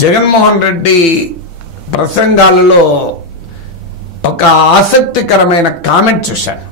జగన్మోహన్ రెడ్డి ప్రసంగాలలో ఒక ఆసక్తికరమైన కామెంట్ చూశాను.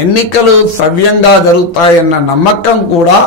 ఎన్నికలు సవ్యంగా జరుగుతాయన్న నమ్మకం కూడా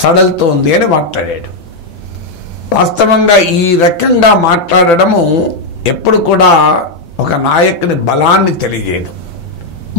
సడలుతోంది అని మాట్లాడాడు. వాస్తవంగా ఈ రకంగా మాట్లాడడము ఎప్పుడు కూడా ఒక నాయకుని బలాన్ని తెలియజేయదు.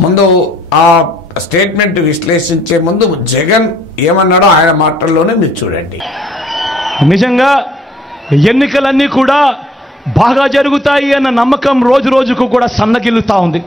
ముందు ఆ స్టేట్మెంట్ విశ్లేషించే ముందు జగన్ ఏమన్నాడో ఆయన మాటల్లోనే మీరు చూడండి. నిజంగా ఎన్నికలన్నీ కూడా బాగా జరుగుతాయి అన్న నమ్మకం రోజు రోజుకు కూడా సన్నగిల్లుతా ఉంది.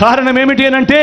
కారణం ఏమిటి అంటే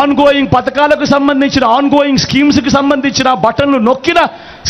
ఆన్గోయింగ్ పథకాలకు సంబంధించిన ఆన్గోయింగ్ స్కీమ్స్కి సంబంధించిన బటన్లు నొక్కిన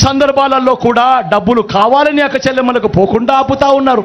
సందర్భాలలో కూడా డబ్బులు కావాలని అక్కచెల్లెమ్మలకు పోకుండా ఆపుతా ఉన్నారు.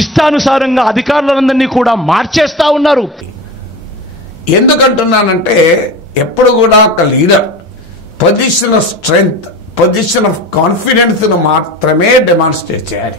ఇష్టానుసారంగా అధికారులందరినీ కూడా మార్చేస్తా ఉన్నారు. ఎందుకంటున్నానంటే ఎప్పుడు కూడా ఒక leader position of strength, position of confidence ను మాత్రమే డెమాన్స్ట్రేట్ చేయాలి.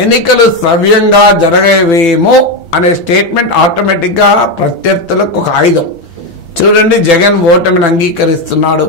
ఎన్నికలు సవ్యంగా జరగవేమో అనే స్టేట్మెంట్ ఆటోమేటిక్ గా ప్రత్యర్థులకు ఒక ఆయుధం. చూడండి, జగన్ ఓటమిని అంగీకరిస్తున్నాడు.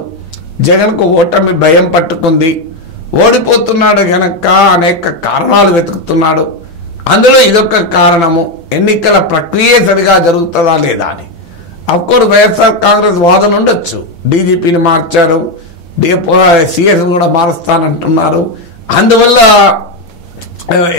జగన్ కు ఓటమి భయం పట్టుకుంది. ఓడిపోతున్నాడు గనక అనేక కారణాలు వెతుకుతున్నాడు. అందులో ఇదొక కారణము. ఎన్నికల ప్రక్రియ సరిగా జరుగుతుందా లేదా అని. అఫ్కోర్స్ వైఎస్ఆర్ కాంగ్రెస్ వాదన ఉండొచ్చు. డీజీపీని మార్చారు, సిఎస్ కూడా మారుస్తానంటున్నారు. అందువల్ల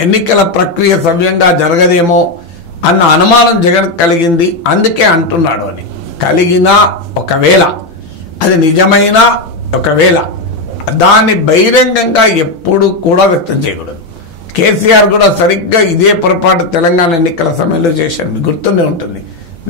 ఎన్నికల ప్రక్రియ సవ్యంగా జరగదేమో అన్న అనుమానం జగన్ కలిగింది, అందుకే అంటున్నాడు అని. కలిగినా ఒకవేళ అది నిజమైన ఒకవేళ దాన్ని బహిరంగంగా ఎప్పుడు కూడా వ్యక్తం చేయకూడదు. కేసీఆర్ కూడా సరిగ్గా ఇదే పొరపాటు తెలంగాణ ఎన్నికల సమయంలో చేశారు. మీకు గుర్తుండే ఉంటుంది.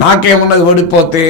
నాకేమున్నది, ఓడిపోతే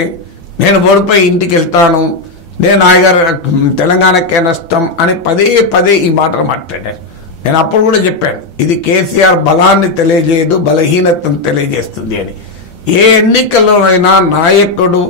నేను ఓడిపోయి ఇంటికి వెళ్తాను, నేను నాయగారు తెలంగాణకే నష్టం అని పదే పదే ఈ మాటలు మాట్లాడారు. నేను అప్పుడు కూడా చెప్పాను, ఇది కేసీఆర్ బలాన్ని తెలియజేయదు, బలహీనతను తెలియజేస్తుంది అని. ఏ ఎన్నికల్లోనైనా నాయకుడు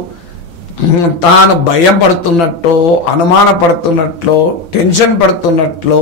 తాను భయం పడుతున్నట్టో, అనుమాన పడుతున్నట్లో, టెన్షన్ పడుతున్నట్లో,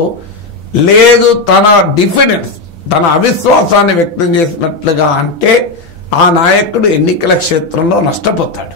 లేదు తన డిఫిడెన్స్, తన అవిశ్వాసాన్ని వ్యక్తం చేసినట్లుగా అంటే ఆ నాయకుడు ఎన్నికల క్షేత్రంలో నష్టపోతాడు.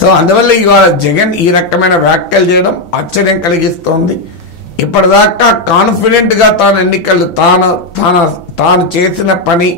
సో అందువల్ల ఇవాళ జగన్ ఈ రకమైన వ్యాఖ్యలు చేయడం ఆశ్చర్యం కలిగిస్తోంది. ఇప్పటిదాకా కాన్ఫిడెంట్ గా తాను చేసిన పని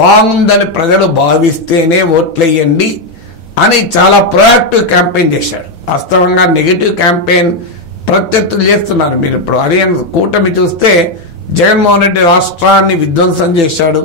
బాగుందని ప్రజలు భావిస్తేనే ఓట్లేయండి అని చాలా ప్రొయాక్టివ్ క్యాంపెయిన్ చేశాడు. వాస్తవంగా నెగిటివ్ క్యాంపెయిన్ ప్రత్యర్థులు చేస్తున్నారు. మీరు ఇప్పుడు అదే కూటమి చూస్తే జగన్మోహన్ రెడ్డి రాష్ట్రాన్ని విధ్వంసం చేశాడు.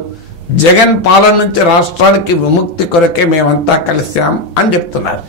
జగన్ పాలన నుంచి రాష్ట్రానికి విముక్తి కొరకే మేమంతా కలిసాం అని చెప్తున్నారు.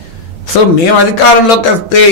సో మేము అధికారంలోకి వస్తే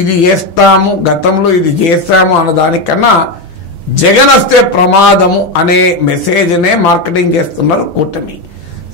ఇది చేస్తాము, గతంలో ఇది చేస్తాము అన్న దానికన్నా జగన్ వస్తే ప్రమాదము అనే మెసేజ్నే మార్కెటింగ్ చేస్తున్నారు కూటమి.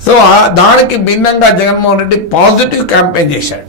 సో దానికి భిన్నంగా జగన్మోహన్ రెడ్డి పాజిటివ్ క్యాంపెయిన్ చేశాడు.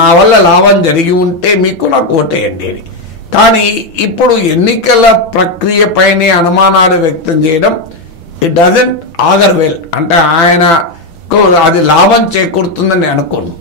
నా వల్ల లాభం జరిగి ఉంటే మీకు నాకు ఓటేయండి అని. కానీ ఇప్పుడు ఎన్నికల ప్రక్రియ పైనే అనుమానాలు వ్యక్తం చేయడం ఇట్ డజంట్ ఆగర్ వెల్. అంటే ఆయనకు అది లాభం చేకూరుతుందని అనుకోను.